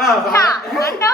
കണ്ടോ?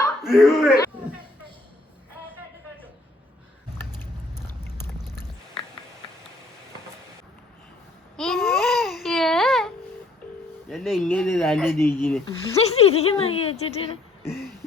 എന്നെ ഇങ്ങനെ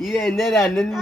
ഇത് എന്നെ രണ്ടെണ്ണം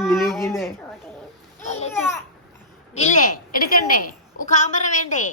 ഇല്ലേ എടുക്കണ്ടേ? ക്യാമറ വേണ്ടേ?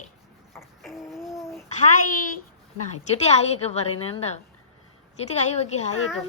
ഹായ് ചുട്ടി ഹായ് ഒക്കെ പറയുന്നുണ്ടോ? ചുട്ടി കൈ നോക്കി ഹായ് ഒക്കെ.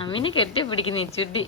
അമ്മീനെ കെട്ടി പിടിക്കുന്ന ചുട്ടി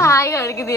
ഹായ് കാണിക്കുന്ന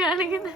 കാണിക്കുന്ന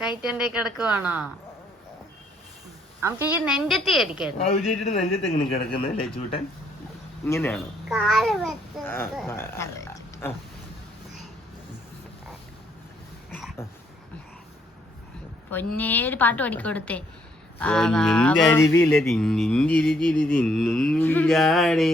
കൈറ്റന്റെ കിടക്കുവാണോ? അമ്മക്ക് നെഞ്ചത്തി അടിക്കാൻ നെഞ്ചത്ത് എങ്ങനെ കിടക്കുന്നത് ലച്ചുട്ടൻ? ഇങ്ങനെയാണോ? പൊന്നേര് പാട്ട് പഠിക്കൊടുത്തേ. അരിവില്ല തിന്നിഞ്ചിരിച്ചിരിച്ചിന്നുമില്ലാടേ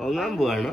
ഉറങ്ങാൻ പോവാണോ?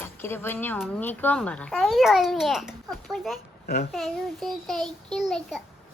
ചക്കിരി പൊന്നെ ഉറങ്ങിക്കോൻ പറ.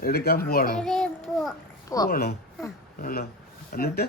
എടുക്കാൻ പോവാണോ? പോവാണോ? ആണോ? എന്നിട്ട്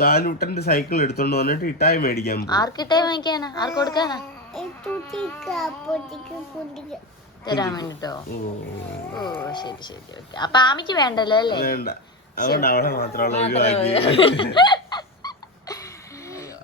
ദാലൂട്ടന്റെ സൈക്കിൾ എടുത്തോണ്ട് വന്നിട്ട് ഇട്ടായി മേടിക്കാൻ പോകും. ആർക്ക് ഇട്ടായി വാങ്ങിക്കാനാ? ആർക്ക് കൊടുക്കാനാ? തരാൻ വേണ്ടിട്ടോ? ഓ ശരി ശരി ഓക്കെ. അപ്പൊ ആമിക്ക് വേണ്ടല്ലോ അല്ലേ? വേണ്ട, അതുകൊണ്ട് അവളെ മാത്രമുള്ള ഒഴിവാക്കി.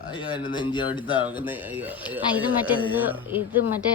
അയ്യോ എന്നെ നെഞ്ചി അവിടുത്തെ ഇത് മറ്റേ ഇത് മറ്റേ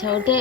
ചവിട്ട്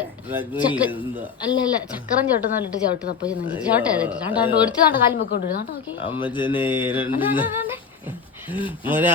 അല്ലല്ല ചക്രം ചവിട്ടുന്ന പോലിട്ട് ചവിട്ടുന്നപ്പോ ചവിട്ട് എടുത്താണ്ട് കാലും വെക്കൊണ്ടിരുന്നു.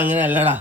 അങ്ങനെ അല്ലടാ,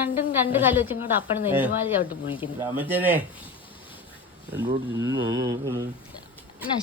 രണ്ടും രണ്ട് കാലം വെച്ചും കൂടെ അപ്പഴ നെല്ലുമാല ചവിട്ടി പൊളിക്കുന്നു.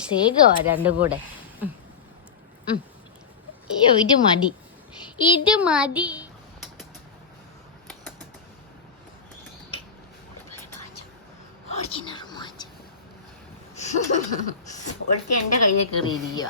സേകവാ രണ്ടും കൂടെ. അയ്യോ ഇത് മതി, ഇത് മതി. എന്റെ കയ്യിൽ കയറിയിരിക്കുക.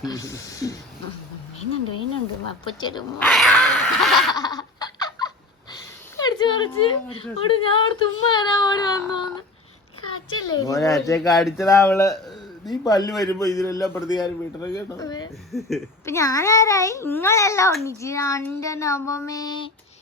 വേനുണ്ട് അപ്പച്ചേരും കടിച്ചു പറിച്ച് ഞാൻ അവിടെ തുമ്മ ഓടി വന്നോന്ന് അടിച്ചടാ അവള്. നീ പല്ല് വരുമ്പോ ഇതിനെല്ലാം പ്രതികാരം വീട്ടണം കേട്ടോ. ഇപ്പൊ ഞാനാരായി? നിങ്ങളെല്ലാം ഒന്നിച്ച് എന്റെ നവമേ.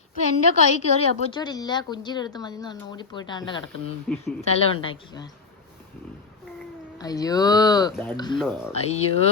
ഇപ്പൊ എന്റെ കൈ കയറി അപ്പോച്ചോടില്ല കുഞ്ചിലെടുത്ത് മതി എന്ന് പറഞ്ഞ് ഓടിപ്പോയിട്ടാണ്ട് കിടക്കുന്നു. സ്ഥലം ഉണ്ടാക്കി. അയ്യോ അയ്യോ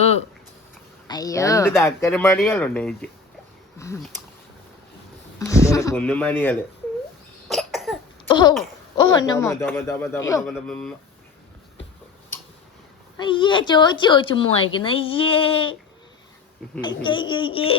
അയ്യോ അക്കരമണികളുണ്ട് എനിക്ക്, കുഞ്ഞുമണികള്. അയ്യേ ചോദിച്ചു ചുമ്മാ വായിക്കുന്ന. അയ്യേ അയ്യേ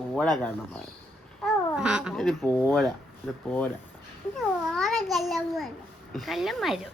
പോരാ കാണാൻ ഇത് പോരാ, ഇത് പോരാ. കല്ലന്മാരോ?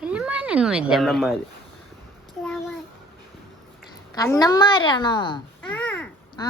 കല്ലന്മാരൊന്നുമില്ല. കണ്ണന്മാരാണോ? ആ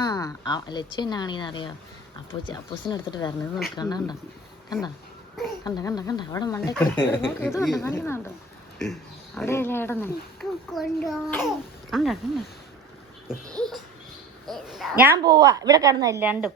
ലച്ചു എന്നാണെന്ന് അറിയാം. അപ്പൂസിനെ എടുത്തിട്ട് വരണത് നോക്കണ്ട. കണ്ട കണ്ട കണ്ട കണ്ട കണ്ട അവിടെ മണ്ടയ്ക്ക് ഇത് കണ്ടോ? കണ്ടോ അവിടെയല്ലേ ഇടന്നെ? കണ്ട കണ്ട ഞാൻ പോവാ. ഇവിടെ കിടന്നില്ല രണ്ടും.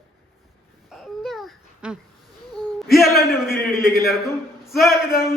എല്ലാവർക്കും സ്വാഗതം.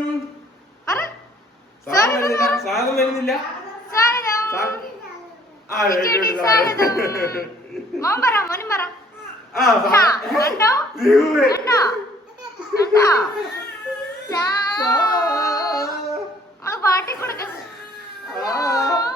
സ്വാഗതം വരുന്നില്ല.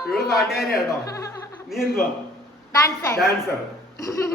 ഇവള് പാട്ടുകാരിയാട്ടോ. നീ എന്തുവാ? ഡാൻസർ.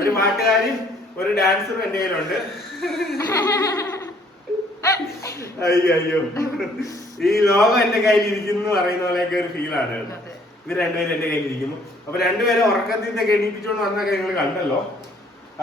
ഒരു പാട്ടുകാരി ഒരു ഡാൻസറും എന്റെ കയ്യിലുണ്ട്. അയ്യോ അയ്യോ, ഈ ലോകം എന്റെ കയ്യിൽ ഇരിക്കുന്നു പറയുന്ന പോലെയൊക്കെ ഒരു ഫീലാണ്. ഇത് രണ്ടുപേരും എന്റെ കയ്യിൽ ഇരിക്കുന്നു. അപ്പൊ രണ്ടുപേരും ഉറക്കത്തിൽ നിന്നൊക്കെ എണീപ്പിച്ചോണ്ട് വന്നൊക്കെ നിങ്ങൾ കണ്ടല്ലോ.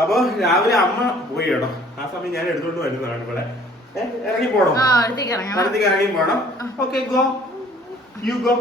അപ്പൊ രാവിലെ അമ്മ പോയി കേട്ടോ. ആ സമയം ഞാൻ എടുത്തോണ്ട് വരുന്നതാണ്. ഇവിടെ ഇറങ്ങി പോണോ? അടുത്തേക്ക് ഇറങ്ങി പോണം. Okay go, you go.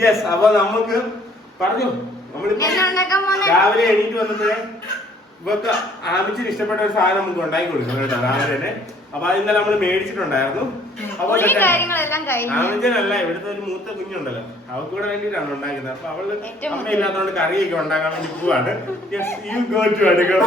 Yes. അപ്പൊ നമുക്ക് പറഞ്ഞു, നമ്മളിപ്പോ രാവിലെ എണീറ്റ് വന്നപ്പോഴേ ഇവർക്ക് ആമിച്ചിന് ഇഷ്ടപ്പെട്ട ഒരു സാധനം നമുക്ക് ഉണ്ടാക്കി കൊടുക്കണം കേട്ടോ രാവിലെ തന്നെ. അപ്പൊ അത് ഇന്നലെ നമ്മള് മേടിച്ചിട്ടുണ്ടായിരുന്നു. അപ്പൊ ആമിച്ചനല്ല, ഇവിടുത്തെ ഒരു മൂത്ത കുഞ്ഞുണ്ടല്ലോ, അവൾക്ക് കൂടെ വേണ്ടിയിട്ടാണ് ഉണ്ടാക്കുന്നത്. അപ്പൊ അവള് അമ്മയില്ലാത്തതുകൊണ്ട് കറിയൊക്കെ ഉണ്ടാക്കാൻ വേണ്ടി പോവാണ്. അടുക്കള.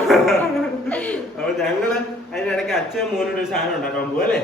അപ്പൊ ഞങ്ങള് അതിനിടയ്ക്ക് അച്ഛൻ മോനോട് ഒരു സാധനം ഉണ്ടാക്കാൻ പോവാ അല്ലേ?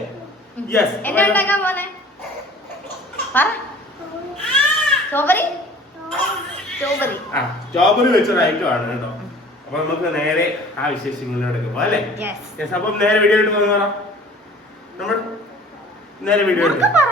യെസ്. സ്ട്രോബെറി വെച്ചൊരു ഐറ്റം ആണ് കേട്ടോ. അപ്പൊ നമുക്ക് നേരെ ആ വിശേഷങ്ങളിലോടൊക്കെ പോവാം അല്ലേ? അപ്പം നേരെ വീഡിയോ ഇട്ട് പോകാം. നമ്മൾ നേരെ വീഡിയോ ഇങ്ങനെ പറ.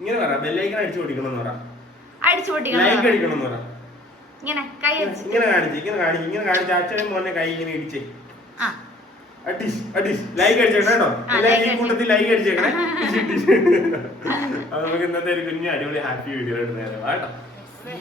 ഇങ്ങനെ പറ, ബെല്ലൈക്കൺ അടിച്ചു പൊട്ടിക്കണമെന്ന് പറ, ലൈക്ക് അടിക്കണമെന്ന് പറ. ഇങ്ങനെ കാണിച്ച് ഇങ്ങനെ കാണിച്ച് അച്ഛനും മോനെ കൈ ഇങ്ങനെ ഇടിച്ചേ. ലൈക്ക് അടിച്ചേക്കണം കേട്ടോ. എല്ലാവരും ഈ കൂട്ടത്തിൽ ലൈക്ക് അടിച്ചേക്കണേ. അപ്പൊ നമുക്ക് ഇന്നത്തെ ഒരു കുഞ്ഞു അടിപൊളി ഹാപ്പി വീഡിയോ ഇട്ട് നേരെ കേട്ടോ.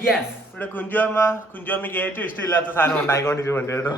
യെസ്. ഇവിടെ കുഞ്ചുമ്മക്ക് ഏറ്റവും ഇഷ്ടമില്ലാത്ത സാധനം ഉണ്ടായിക്കൊണ്ടിരിക്കുന്നുണ്ട് കേട്ടോ.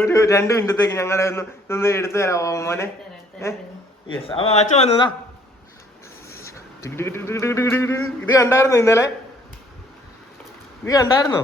ഒരു 2 മിനിറ്റത്തേക്ക് ഞങ്ങളെ ഒന്ന് എടുത്തു തരാമോ മോനെ? യെസ്. അപ്പൊ അച്ഛൻ വന്നതാ. ഇത് കണ്ടായിരുന്നോ ഇന്നലെ? ഇത് കണ്ടായിരുന്നോ?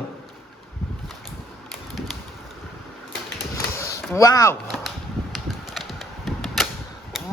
വാവ്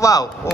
വാവ്. ഓ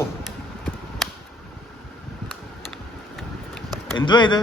എന്തുവാ ഇത്?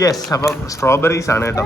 യെസ്. അപ്പം സ്ട്രോബെറീസ് ആണ് കേട്ടോ.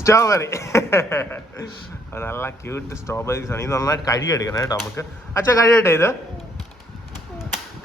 സ്ട്രോബെറി. നല്ല ക്യൂട്ട് സ്ട്രോബെറീസ് ആണ്. ഇത് നന്നായിട്ട് കഴുകിയെടുക്കണം കേട്ടോ നമുക്ക്. അച്ഛാ കഴിയട്ടെ, ഇത്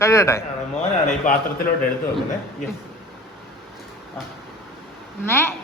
കഴിയട്ടെ. മോനാണ് ഈ പാത്രത്തിലോട്ട് എടുത്തു വെക്കുന്നത്. യെസ്.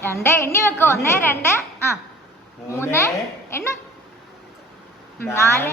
2 എണ്ണി വെക്കോ. 1 2 3 എണ്ണ 4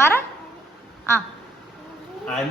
പറ. 5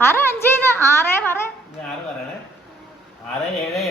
പറ. 5 6 പറ. 6 പറയണേ. 6 7 8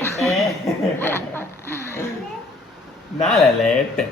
4 അല്ലേ 8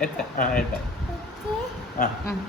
8 9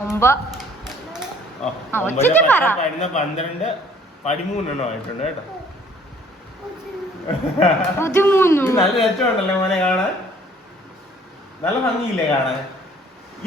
12 13 ആയിട്ടുണ്ട് കേട്ടോ. നല്ല രസമുണ്ടല്ലേ മോനെ കാണാൻ? നല്ല ഭംഗിയില്ലേ കാണാൻ?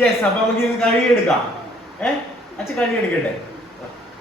യെസ്. അപ്പൊ നമുക്ക് ഇത് കഴുകിയെടുക്കാം. അച്ഛൻ കഴുകിയെടുക്കട്ടെ.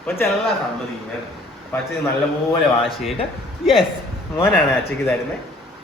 കൊച്ചെല്ലാം സമ്മതിക്കും കേട്ടോ. അപ്പൊ അച്ഛൻ നല്ലപോലെ വാഷ് ചെയ്തിട്ട് യെസ് മോനാണ് അച്ഛക്ക് തരുന്നത്.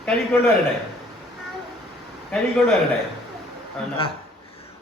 കഴുകിക്കൊണ്ട് വരട്ടെ.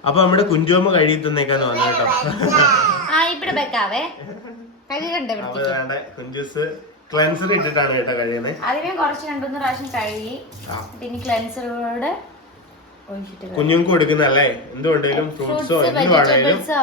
അപ്പൊ നമ്മുടെ കുഞ്ചുമ്മ കഴുകി തന്നേക്കാന്ന് വന്നു കേട്ടോ. കുഞ്ചുസ് ക്ലെൻസർ ഇട്ടിട്ടാണ് കേട്ടോ കഴിയുന്നത്. അതിനെ കുറച്ച് 2-3 പ്രാവശ്യം കഴുകി പിന്നെ ക്ലെൻസറോട് കുഞ്ഞുങ്ങൾക്ക് കൊടുക്കുന്നല്ലേ എന്തുകൊണ്ടെങ്കിലും ഫ്രൂട്ട്സോ വെജിറ്റബിൾസ്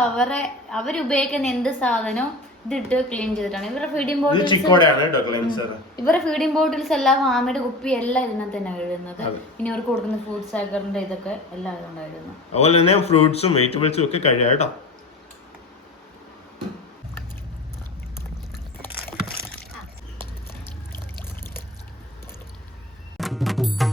അവരുപയോഗിക്കുന്ന എന്ത് സാധനവും ഇതിട്ട് ക്ലീൻ ചെയ്തിട്ടാണ്. ഇവരുടെ ഫീഡിംഗ് ബോട്ടിൽസ് എല്ലാം ഫാമിയുടെ കുപ്പി എല്ലാം ഇതിനകത്ത് തന്നെ എഴുതുന്നത്. ഇനി അവർക്ക് കൊടുക്കുന്ന ഫ്രൂട്ട്സ് ആക്കറിന്റെ ഇതൊക്കെ എല്ലാം അതുകൊണ്ടായിരുന്നു. അതുപോലെ തന്നെ ഫ്രൂട്ട്സും വെജിറ്റബിൾസും ഒക്കെ കഴിയാം കേട്ടോ.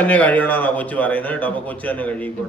തന്നെ കഴിയണമെന്നാ കൊച്ചു പറയുന്നത് കേട്ടോ. അപ്പൊ കൊച്ചു തന്നെ കഴിക്കും.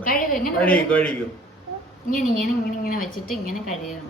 ഇങ്ങനെ വെച്ചിട്ട് ഇങ്ങനെ കഴിയണം.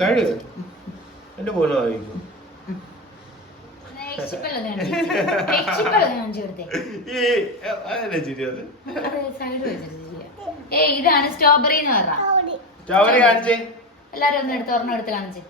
കഴുക എന്റെ പോലെ കഴിക്കും. ഇതാണ് സ്ട്രോബെറി എന്ന് പറഞ്ഞ. സ്ട്രോബെറി കാണിച്ചേ എല്ലാരും ഒന്ന് എടുത്ത് ഒരെണ്ണം എടുത്ത് കാണിച്ചേ.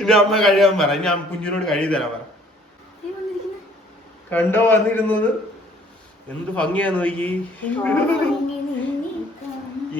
ഇനി അമ്മ കഴിയാൻ പറ. ഇനി കുഞ്ഞിനോട് കഴുകി തരാൻ പറ. കണ്ടോ വന്നിരുന്നത്? എന്ത് ഭംഗിയാന്ന് നോക്കി.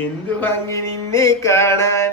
എന്ത് ഭംഗി നിന്നെ കാണാൻ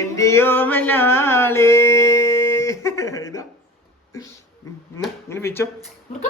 എന്റെയോ മലാളേ. ഇതാ ഇങ്ങനെ പിടിച്ചോ. നമുക്ക്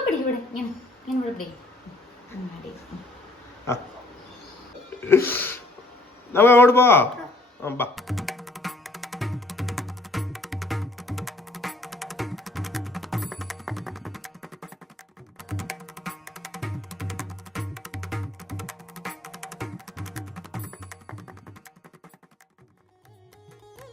അങ്ങോട്ട് പോവാം.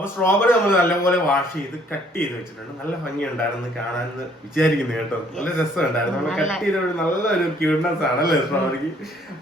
അപ്പൊ സ്ട്രോബെറി നമ്മൾ നല്ലപോലെ വാഷ് ചെയ്ത് കട്ട് ചെയ്ത് വെച്ചിട്ടുണ്ട്. നല്ല ഭംഗി ഉണ്ടായിരുന്നു കാണാനെന്ന് വിചാരിക്കുന്നു കേട്ടോ. നല്ല രസം ഉണ്ടായിരുന്നു. നമ്മൾ കട്ട് ചെയ്ത നല്ലൊരു ക്യൂട്ട്നെസ് ആണല്ലേ സ്ട്രോബെറിക്ക്.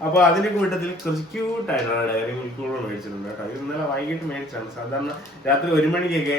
അപ്പൊ അതിന്റെ കൂട്ടത്തിൽ കുറച്ച് ക്യൂട്ടായിട്ടുള്ള ഡയറി മിൽക്ക് കൂടെ മേടിച്ചിട്ടുണ്ട് കേട്ടോ. ഇത് ഇന്നലെ വൈകിട്ട് മേടിച്ചാണ്. സാധാരണ രാത്രി 1 മണിക്കൊക്കെ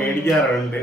മേടിക്കാറുണ്ട്.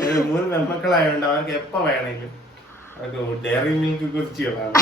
3 പെൺമക്കളായതുകൊണ്ട് അവർക്ക് എപ്പോ വേണമെങ്കിലും ഡയറി മിൽക്ക് കുറിച്ചുകളാണ്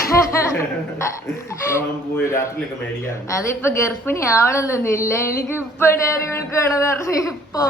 പോയി രാത്രിയിലൊക്കെ മേടിക്കാറുണ്ട്. അതിപ്പോ ഗർഭിണി ആവണമെന്നൊന്നുമില്ല, എനിക്ക് ഇപ്പൊ ഡയറി മിൽക്ക് വേണമെന്ന് പറഞ്ഞു ഇപ്പൊ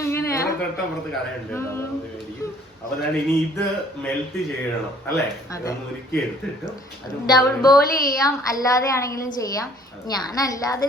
അങ്ങനെയാ. തൊട്ടപ്പുറത്ത് കടയുണ്ട്. അപ്പൊ ഇനി ഇത് മെൽറ്റ് ചെയ്യണം അല്ലേ? ഉരുക്കി എടുത്തിട്ട് ഡബിൾ ബോയിൽ ചെയ്യാം, അല്ലാതെ ആണെങ്കിലും ചെയ്യാം. ഞാൻ അല്ലാതെ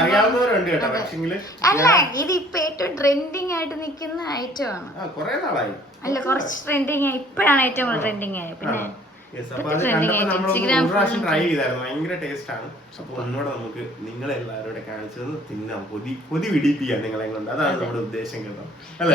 അറിയാവുന്നവരുണ്ട് കേട്ടോ. പക്ഷെങ്കില് അല്ല, ഇത് ഇപ്പൊ ഏറ്റവും ട്രെൻഡിങ് ആയിട്ട് നിൽക്കുന്ന ഐറ്റം ആണ്. കൊറേ നാളായി അല്ല, കുറച്ച് ട്രെൻഡിങ് ആയി, ഇപ്പോഴാണ് ഏറ്റവും കൂടുതൽ ട്രെൻഡിങ് ആയത്. പിന്നെ ട്രൈ ചെയ്തായിരുന്നു. ഭയങ്കര ടേസ്റ്റ് ആണ്. അപ്പൊ ഒന്നുകൂടെ നമുക്ക് നിങ്ങളെല്ലാവരും കാണിച്ചത് തിന്നാം, കൊതി പിടിപ്പിക്കാം നിങ്ങളെ കൊണ്ട്. അതാണ് നമ്മുടെ ഉദ്ദേശം കേട്ടോ.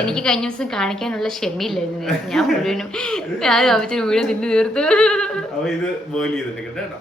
എനിക്ക് കഴിഞ്ഞ ദിവസം കാണിക്കാനുള്ള ക്ഷമയില്ലായിരുന്നു. ഞാൻ മുഴുവനും മുഴുവൻ തിന്നു തീർത്തു. അപ്പൊ ഇത് ബോയിൽ ചെയ്തിട്ട് കേട്ടോ.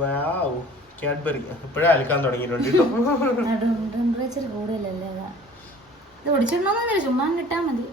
വാവ്, കാഡ്ബറി ഇപ്പോഴേ അലക്കാൻ തുടങ്ങിയിട്ടുണ്ട്. ടെമ്പറേച്ചർ കൂടുതലല്ലേ, അതാ ഇത് ഒടിച്ചിടണമെന്നില്ല, ചുമ്മാ കിട്ടാൻ മതി.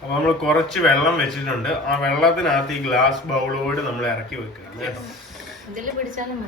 അപ്പൊ നമ്മൾ കുറച്ച് വെള്ളം വെച്ചിട്ടുണ്ട്. ആ വെള്ളത്തിനകത്ത് ഈ ഗ്ലാസ് ബൗളോട് നമ്മൾ ഇറക്കി വെക്കുകയാണ് കേട്ടോ.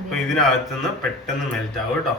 അപ്പൊ ഇതിനകത്തുനിന്ന് പെട്ടെന്ന് മെൽറ്റ് ആവും കേട്ടോ.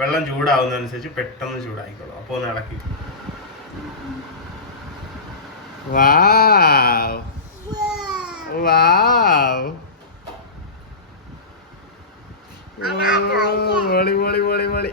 വെള്ളം ചൂടാവുന്നതനുസരിച്ച് പെട്ടെന്ന് ചൂടായിക്കോളും. അപ്പൊ ഒന്ന് ഇളക്കി. വാവ് വാവ്, പൊളി പൊളി പൊളി പൊളി,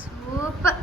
സൂപ്പർ.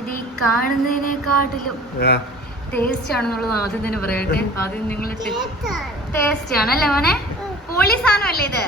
ഇത് ഈ കാണുന്നതിനെക്കാട്ടിലും ടേസ്റ്റ് ആണെന്നുള്ളത് ആദ്യം തന്നെ പറയട്ടെ. ആദ്യം നിങ്ങൾ ടേസ്റ്റ് ആണല്ലേ മോനെ? പൊളി സാധനം അല്ലേ ഇത്?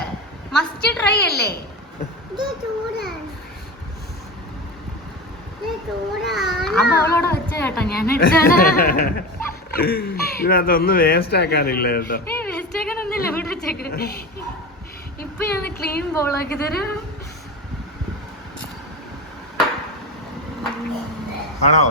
മസ്റ്റ് ട്രൈ അല്ലേ? അപ്പൊ അവളോടെ വെച്ച കേട്ടോ, ഞാൻ ഇതിനകത്തൊന്നും വേസ്റ്റ് ആക്കാനില്ല കേട്ടോ. വേസ്റ്റ് ആക്കാനൊന്നുമില്ല, ഇവിടെ വെച്ചേക്ക. ഇപ്പൊ ഞാൻ ക്ലീൻ ബോളാക്കി തരും. ആണോ?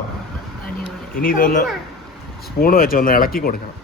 ഇനി ഇതൊന്ന് സ്പൂണ് വെച്ച് ഒന്ന് ഇളക്കി കൊടുക്കണം.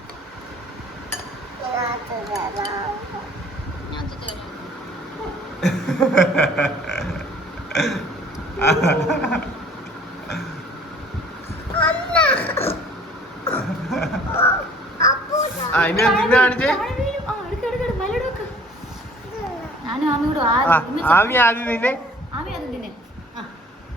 ആമി ആദ്യം നിന്നെ.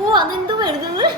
ഓ, അതെന്തോ എഴുതുന്നത്.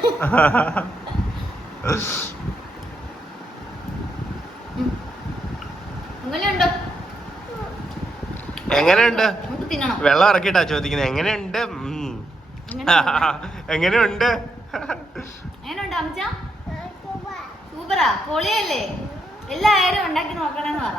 എങ്ങനെയുണ്ട്? വെള്ളം ഇറക്കിട്ടാ ചോദിക്കുന്നത്. എങ്ങനെയുണ്ട്? എങ്ങനെയുണ്ട്? സൂപ്പറാ, പൊളിയല്ലേ? എല്ലാവരും ഉണ്ടാക്കി നോക്കണമെന്ന് പറ.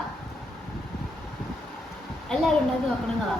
എല്ലാവരും ഉണ്ടാക്കി നോക്കണമെന്ന് പറ.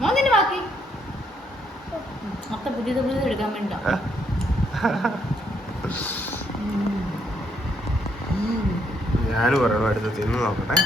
മോനെ ബാക്കി മൊത്തം പുതിയത് എടുക്കാൻ വേണ്ടോ? ഞാനും പറയണോ, അടുത്ത് തിന്ന് നോക്കട്ടെ.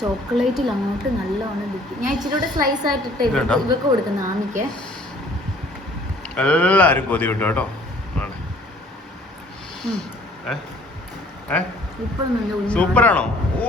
ചോക്ലേറ്റിൽ അങ്ങോട്ട് നല്ലോണം ദിക്കി. ഞാൻ ഇച്ചിരി കൂടെ സ്ലൈസ് ആയിട്ടിട്ട് ഇവക്ക് കൊടുക്കുന്ന ആമിക്ക്. എല്ലാരും കൊതി കിട്ടും കേട്ടോ. സൂപ്പറാണോ? ഓ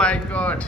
മൈ ഗോഡ്,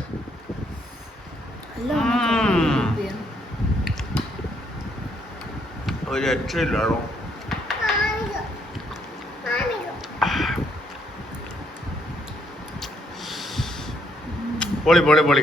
ഒരു രക്ഷയില്ലാണോ? പൊളി പൊളി പൊളി.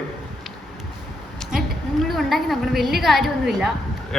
നിങ്ങൾ ഉണ്ടാക്കി നോക്കണം, വലിയ കാര്യമൊന്നുമില്ല,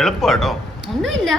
എളുപ്പാട്ടോ. ഒന്നുമില്ല.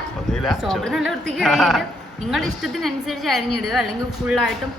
സ്ട്രോബെറി നല്ല വൃത്തിക്ക് കഴിഞ്ഞിട്ട് നിങ്ങളുടെ ഇഷ്ടത്തിനനുസരിച്ച് അരിഞ്ഞിടുക, അല്ലെങ്കിൽ ഫുള്ളായിട്ടും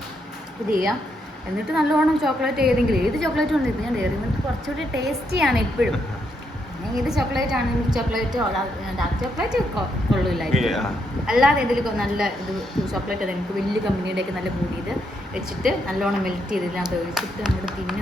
ഇത് ചെയ്യാം. എന്നിട്ട് നല്ലോണം ചോക്ലേറ്റ് ഏതെങ്കിലും ഏത് ചോക്ലേറ്റ് ഉണ്ട്. ഇത് ഞാൻ ഡയറി മിൽക്ക് കുറച്ചുകൂടി ടേസ്റ്റിയാണ് എപ്പോഴും. ഏത് ചോക്ലേറ്റ് ആണെങ്കിൽ ചോക്ലേറ്റ് ഡാർക്ക് ചോക്ലേറ്റ് കൊള്ളില്ലായിരിക്കും. അല്ലാതെ ഇതിൽ നല്ല ഇത് ചോക്ലേറ്റ് നിങ്ങൾക്ക് വലിയ കമ്പനിയുടെയൊക്കെ നല്ല കൂടി ഇത് വെച്ചിട്ട് നല്ലോണം മെൽറ്റ് ചെയ്തില്ലാത്ത ഒഴിച്ചിട്ട് അങ്ങോട്ട് തിന്നെ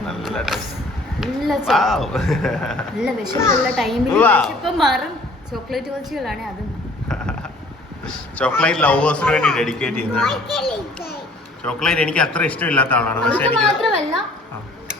നല്ല വിശപ്പുള്ള ടൈമിൽ വിശപ്പം മാറും. ചോക്ലേറ്റ് കൊച്ചികളാണ് അതും. ചോക്ലേറ്റ് ലവേഴ്സിന് വേണ്ടി ഡെഡിക്കേറ്റ് ചെയ്യുന്നതാണ്. ചോക്ലേറ്റ് എനിക്ക് അത്ര ഇഷ്ടമില്ലാത്ത ആളാണ്. പക്ഷേ എനിക്ക് മാത്രമല്ല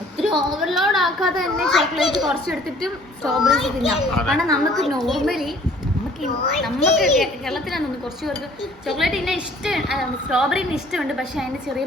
ഒത്തിരി ഓവർലോഡ് ആക്കാതെ തന്നെ ചോക്ലേറ്റ് കുറച്ചെടുത്തിട്ടും സ്ട്രോബെറി തിന്നാം. കാരണം നമുക്ക് നോർമലി നമുക്ക് നമുക്ക് കേരളത്തിലാന്ന് തോന്നുന്നു കുറച്ച് പേർക്ക് ചോക്ലേറ്റ് ഇന്നെ ഇഷ്ടം, സ്ട്രോബെറി ഇഷ്ടമുണ്ട്. പക്ഷെ അതിന്റെ ചെറിയ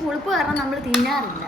പുളിപ്പ് കാരണം നമ്മൾ തിന്നാറില്ല.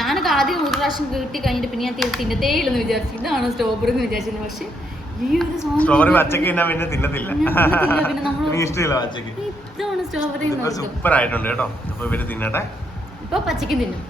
ഞാനൊക്കെ ആദ്യം ഒരു പ്രാവശ്യം കിട്ടി കഴിഞ്ഞിട്ട് പിന്നെ ഞാൻ തിന്നത്തേയില്ലെന്ന് വിചാരിച്ചു. ഇതാണ് സ്ട്രോബെറി എന്ന് വിചാരിച്ചത്. പക്ഷെ ഇതാണ് സ്ട്രോബെറി. സൂപ്പർ ആയിട്ടുണ്ട് കേട്ടോ. അപ്പൊ ഇവര് തിന്നട്ടെ. ഇപ്പൊ പച്ചക്കും തിന്നും.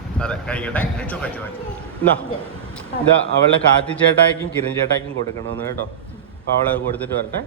ഇതാ അവളുടെ കാത്തി ചേട്ടായിക്കും കിരൺ ചേട്ടായിക്കും കൊടുക്കണമെന്ന് കേട്ടോ. അപ്പൊ അവളെ കൊടുത്തിട്ട് വരട്ടെ.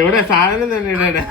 എവിടെ സാധനം തന്നെ ഇടേ?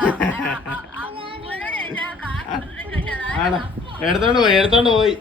ആണോ? എടുത്തോണ്ട് പോയി എടുത്തോണ്ട് പോയി.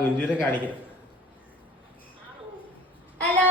ഗുഞ്ചുവിനെ കാണിക്കാം. ഹലോ,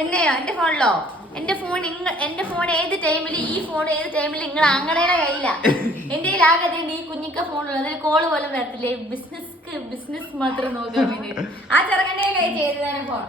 എന്നെയോ? എന്റെ ഫോണിലോ? എന്റെ ഫോൺ ഏത് ടൈമിൽ, ഈ ഫോൺ ഏത് ടൈമിൽ നിങ്ങൾ അങ്ങടയുടെ കയ്യില. എന്റെ കയ്യിലാകെ ഈ കുഞ്ഞിക്ക ഫോണുള്ളൂ. അതിൽ കോള് പോലും വരത്തില്ലേ. ബിസിനസ് മാത്രം നോക്കാൻ വേണ്ടിട്ട് ആ ചെറുക്കൻ്റെ ചെയ്തു ഫോൺ.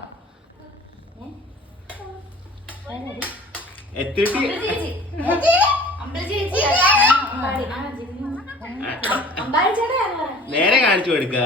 നേരെ കാണിച്ചു കൊടുക്ക.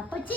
അപ്പച്ചി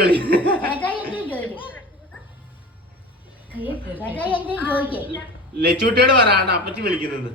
വിളി. ലച്ചൂട്ടിയോട് പറയാണ് അപ്പച്ചി വിളിക്കുന്നത്.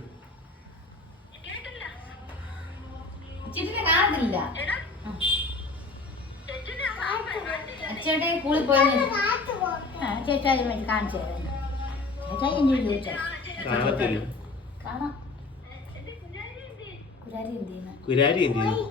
കുരാരി എന്ത് ചെയ്യുന്നു?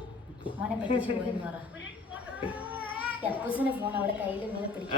ഫോൺ അവളെ കയ്യിൽ ഇങ്ങനെ പിടിക്കും.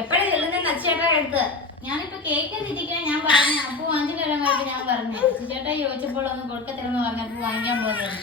എപ്പോഴും ചെല്ലുന്ന ചേട്ടാ എടുത്ത് ഞാനിപ്പോ കേക്ക് തിരിക്കാൻ ഞാൻ പറഞ്ഞു. അപ്പൊ 5 കൊല്ലം കഴിഞ്ഞ് ഞാൻ പറഞ്ഞു ചേട്ടാ ചോദിച്ചപ്പോൾ ഒന്ന് കൊടുക്കത്തില്ലെന്ന് പറഞ്ഞപ്പോ വാങ്ങിക്കാൻ പോകുന്നത്.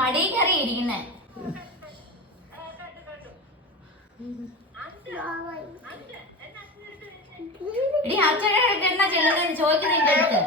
മടി കറി ഇരിക്കുന്നേ. ഇനി അച്ഛനെ എന്നാ ചെല്ലുന്നത് ചോദിക്കുന്ന എന്റെ അടുത്ത്.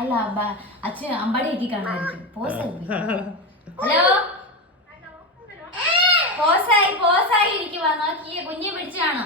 അല്ല അച്ഛൻ അമ്പാടി എത്തി കാണാമായിരിക്കും. ഹലോ, പോസായി ഇരിക്കുവാ. നോക്കിയേ കുഞ്ഞെ പിടിച്ചാണോ?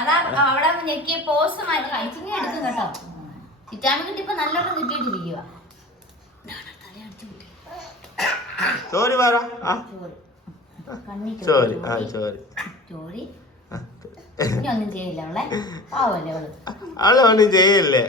അതാ അവിടെ ഞെക്കിയ പോസ് മാറ്റി കഴിച്ചിങ്ങനെ എടുക്കും കേട്ടോ. ചിറ്റാമി കിട്ടി ഇപ്പൊ നല്ലോണം കിട്ടിയിട്ടിരിക്കുക. ചോരി ഒന്നും ചെയ്യില്ല അവളെ. പാവല്ലേ അവള്? അവളൊന്നും ചെയ്യല്ലേ.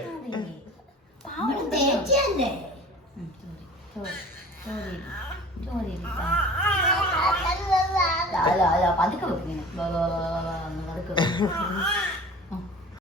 പതുക്കെ വെക്കും.